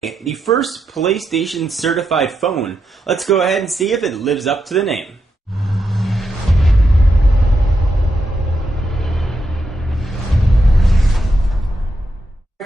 The first PlayStation certified phone. Let's go ahead and see if it lives up to the name.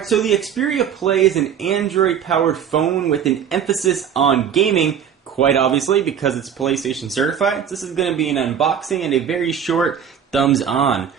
So the Xperia Play is an Android-powered phone with an emphasis on gaming, quite obviously because it's PlayStation certified. This is going to be an unboxing and a very short thumbs on.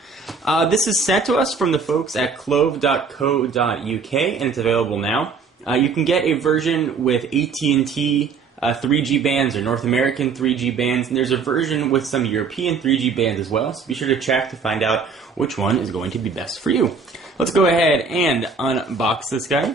This is sent to us from the folks at clove.co.uk and it's available now. You can get a version with AT&T 3G bands or North American 3G bands, and there's a version with some European 3G bands as well, so be sure to check to find out which one is going to be best for you. Let's go ahead and unbox this guy.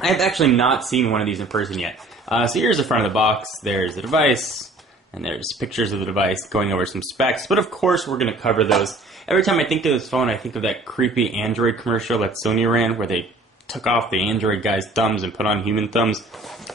I have actually not seen one of these in person yet. So here's the front of the box, there's the device, and there's pictures of the device going over some specs, but of course we're going to cover those. Every time I think of this phone, I think of that creepy Android commercial that Sony ran where they took off the Android guy's thumbs and put on human thumbs.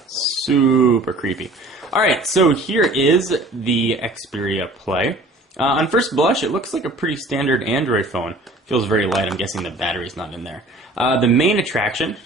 Super creepy. Alright, so here is the Xperia Play. On first blush, it looks like a pretty standard Android phone. Feels very light. I'm guessing the battery's not in there. The main attraction,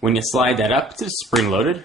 when you slide that up, it's spring-loaded.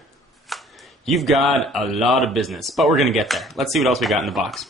You've got a lot of business, but we're going to get there. Let's see what else we got in the box.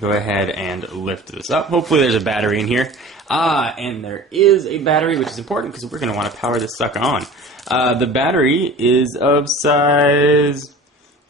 Go ahead and lift this up. Hopefully there's a battery in here. And there is a battery, which is important because we're going to want to power this sucker on. The battery is of size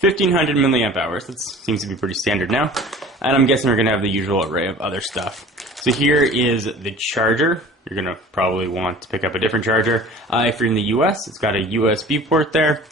1500 milliamp hours. That seems to be pretty standard now. And I'm guessing we're going to have the usual array of other stuff. So here is the charger. You're going to probably want to pick up a different charger. If you're in the US, it's got a USB port there.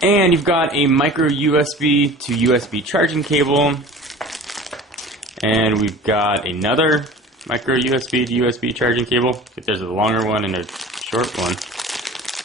And you've got a micro USB to USB charging cable. And we've got another micro USB to USB charging cable. If there's a longer one and a short one.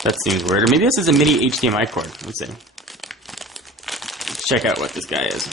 That seems weird. Or maybe this is a mini HDMI cord. Let's see. Let's check out what this guy is.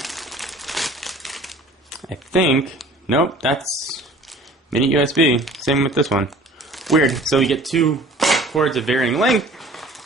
I think, nope, that's mini USB. Same with this one. Weird. So you get two cords of varying length,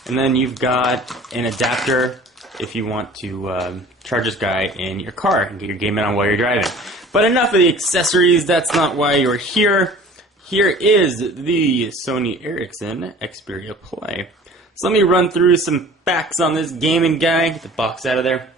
and then you've got an adapter if you want to charge this guy in your car and get your game on while you're driving. But enough of the accessories, that's not why you're here. Here is the Sony Ericsson Xperia Play. So let me run through some facts on this gaming guy. Get the box out of there.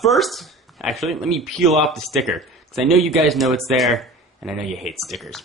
First, actually, let me peel off the sticker, because I know you guys know it's there, and I know you hate stickers.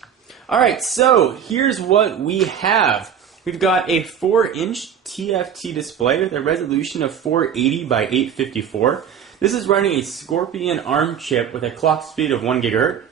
Alright, so here's what we have. We've got a 4-inch TFT display with a resolution of 480 by 854. This is running a Scorpion ARM chip with a clock speed of 1 gigahertz.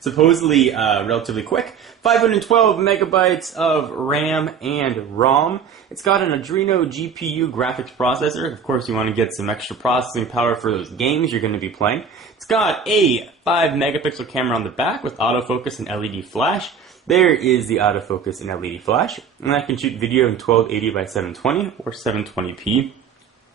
Supposedly relatively quick. 512 megabytes of RAM and ROM. It's got an Adreno GPU graphics processor. Of course, you want to get some extra processing power for those games you're going to be playing. It's got a 5 megapixel camera on the back with autofocus and LED flash. There is the autofocus and LED flash. And I can shoot video in 1280 by 720 or 720p.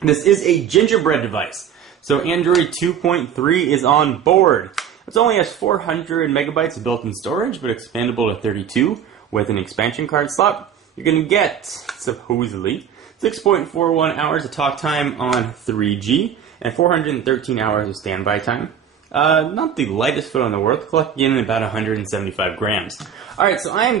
This is a gingerbread device, so Android 2.3 is on board. It only has 400 megabytes of built-in storage, but expandable to 32 with an expansion card slot. You're going to get, supposedly, 6.41 hours of talk time on 3G and 413 hours of standby time. Not the lightest phone in the world, collecting in about 175 grams. Alright, so I am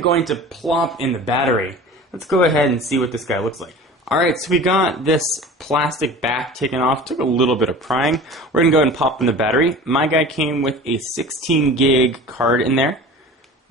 going to plop in the battery. Let's go ahead and see what this guy looks like. Alright, so we got this plastic back taken off. Took a little bit of prying. We're going to go ahead and pop in the battery. My guy came with a 16 gig card in there.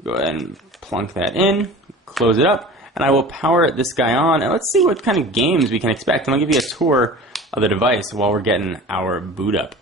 Go ahead and plunk that in, close it up, and I will power this guy on. And let's see what kind of games we can expect. And I'll give you a tour of the device while we're getting our boot up.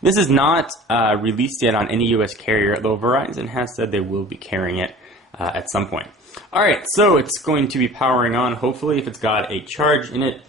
This is not released yet on any US carrier, though Verizon has said they will be carrying it at some point. Alright, so it's going to be powering on, hopefully, if it's got a charge in it,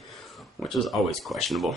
which is always questionable.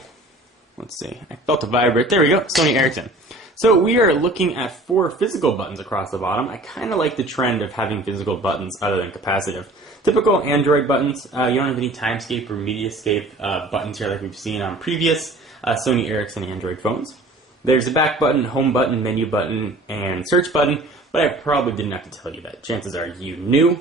Let's see. I felt a vibrate. There we go. Sony Ericsson. So we are looking at 4 physical buttons across the bottom. I kind of like the trend of having physical buttons other than capacitive. Typical Android buttons. You don't have any timescape or mediascape buttons here like we've seen on previous Sony Ericsson Android phones. There's a back button, home button, menu button, and search button, but I probably didn't have to tell you that. Chances are you knew.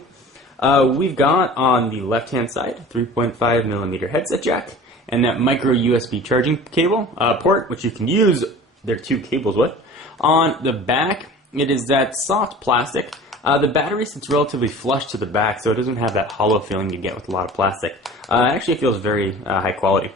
We've got on the left-hand side 3.5 millimeter headset jack and that micro USB charging cable port, which you can use their 2 cables with. On the back, it is that soft plastic The battery sits relatively flush to the back, so it doesn't have that hollow feeling you get with a lot of plastic. Actually, it feels very high quality.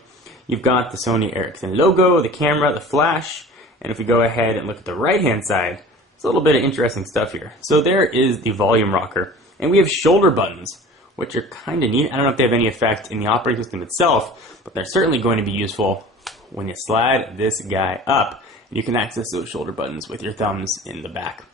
You've got the Sony Ericsson logo, the camera, the flash, and if we go ahead and look at the right-hand side, there's a little bit of interesting stuff here. So there is the volume rocker, and we have shoulder buttons, which are kind of neat. I don't know if they have any effect in the operating system itself, but they're certainly going to be useful when you slide this guy up. You can access those shoulder buttons with your thumbs in the back.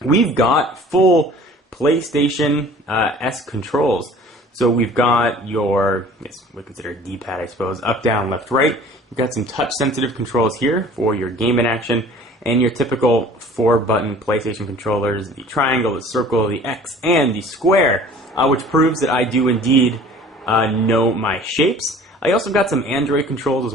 We've got full PlayStation-esque controls. So we've got your, we consider a D-pad, I suppose, up, down, left, right. You've got some touch-sensitive controls here for your game in action, and your typical 4-button PlayStation controllers, the triangle, the circle, the X, and the square, which proves that I do indeed know my shapes. I also got some Android controls as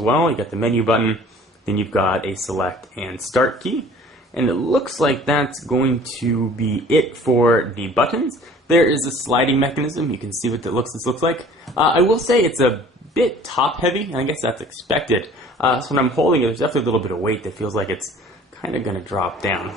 well. You got the menu button, then you've got a select and start key, and it looks like that's going to be it for the buttons. There is a sliding mechanism. You can see what this looks like. I will say it's a bit top-heavy, and I guess that's expected. So when I'm holding it, there's definitely a little bit of weight that feels like it's kind of going to drop down.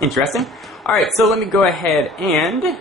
Interesting. All right, so let me go ahead and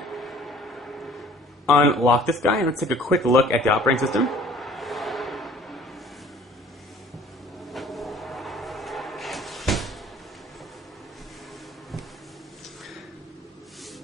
unlock this guy, and let's take a quick look at the operating system.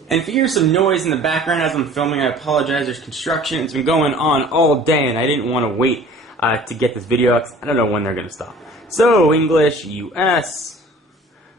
And if you hear some noise in the background as I'm filming, I apologize. There's construction. It's been going on all day, and I didn't want to wait to get this video out, 'cause I don't know when they're going to stop. So, English, US.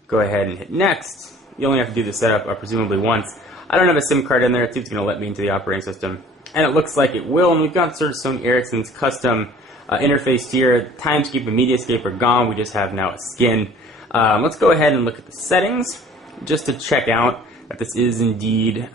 Go ahead and hit next. You only have to do the setup presumably once. I don't have a SIM card in there. Let's see if it's going to let me into the operating system. And it looks like it will. And we've got sort of Sony Ericsson's custom interface here. Timescape and Mediascape are gone. We just have now a skin. Let's go ahead and look at the settings just to check out that this is indeed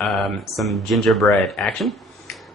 some gingerbread action.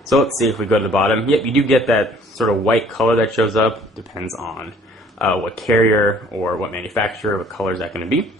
So let's see if we go to the bottom. Yep, you do get that sort of white color that shows up. Depends on what carrier or what manufacturer, what color is that going to be.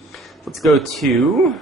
Let's go to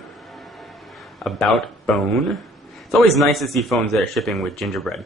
About Phone. It's always nice to see phones that are shipping with gingerbread.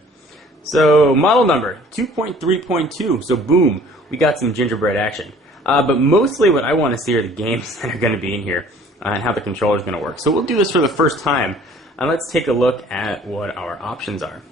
So model number 2.3.2. So boom, we got some gingerbread action. But mostly what I want to see are the games that are going to be in here. And how the controller is going to work. So we'll do this for the first time, and let's take a look at what our options are.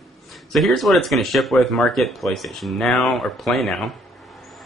So here's what it's going to ship with: Market, PlayStation Now, or Play Now.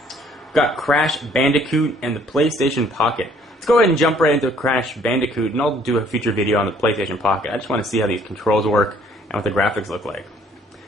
We've got Crash Bandicoot and the PlayStation Pocket. Let's go ahead and jump right into Crash Bandicoot, and I'll do a future video on the PlayStation Pocket. I just want to see how these controls work and what the graphics look like.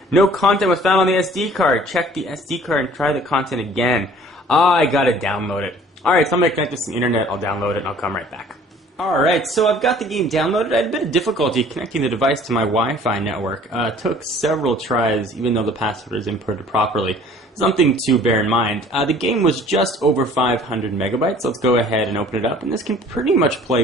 No content was found on the SD card. Check the SD card and try the content again. I gotta download it. Alright, so I'm going to connect this to the internet, I'll download it, and I'll come right back. Alright, so I've got the game downloaded. I had a bit of difficulty connecting the device to my Wi-Fi network. Took several tries, even though the password is inputted properly. Something to bear in mind. The game was just over 500 megabytes. Let's go ahead and open it up, and this can pretty much play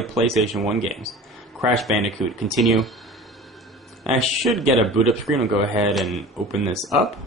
PlayStation 1 games. Crash Bandicoot, continue. I should get a boot up screen. I'll go ahead and open this up.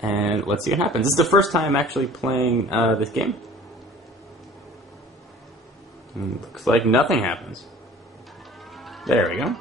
And let's see what happens. This is the first time actually playing this game. Looks like nothing happens. There we go.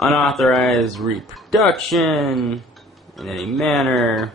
Unauthorized reproduction in any manner.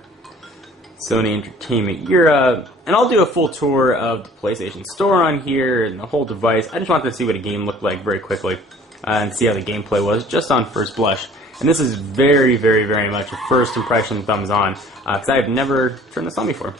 Sony Entertainment Europe. And I'll do a full tour of the PlayStation Store on here and the whole device. I just wanted to see what a game looked like very quickly and see how the gameplay was just on first blush. And this is very, very, very much a first impression thumbs on because I have never turned this on before.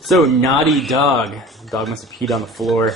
So, Naughty Dog. The dog must have peed on the floor.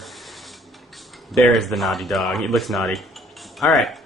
There is the naughty dog. It looks naughty. Alright.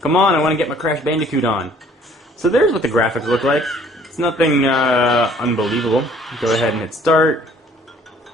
Come on, I want to get my Crash Bandicoot on. So there's what the graphics look like. It's nothing unbelievable. Go ahead and hit start.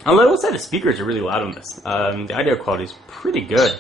Although I will say the speakers are really loud on this. The audio quality is pretty good.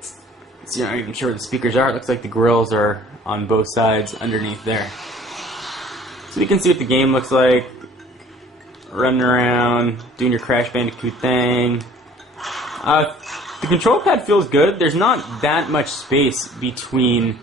So you're not even sure where the speakers are. It looks like the grills are on both sides underneath there. So you can see what the game looks like. Running around, doing your Crash Bandicoot thing. The control pad feels good. There's not that much space between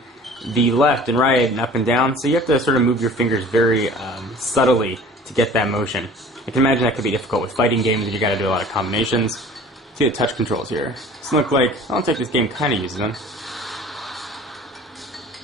the left and right and up and down, so you have to sort of move your fingers very subtly to get that motion. I can imagine that could be difficult with fighting games and you gotta do a lot of combinations. See the touch controls here. This look like, I don't think this game kinda uses them.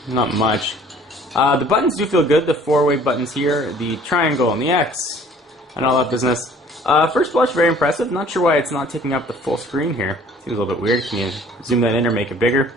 Not much. The buttons do feel good, the 4-way buttons here, the triangle and the X, and all that business. First blush, very impressive. Not sure why it's not taking up the full screen here. Seems a little bit weird. Can you zoom that in or make it bigger?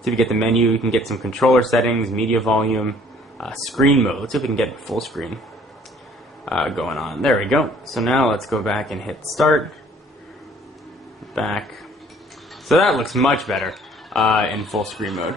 See if you get the menu. You can get some controller settings, media volume, screen mode. Let's see if we can get full screen going on. There we go. So now let's go back and hit start. Back. So that looks much better in full screen mode.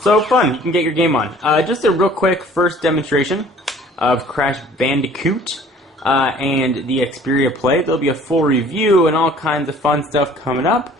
So fun. You can get your game on. Just a real quick first demonstration of Crash Bandicoot and the Xperia Play. There'll be a full review and all kinds of fun stuff coming up.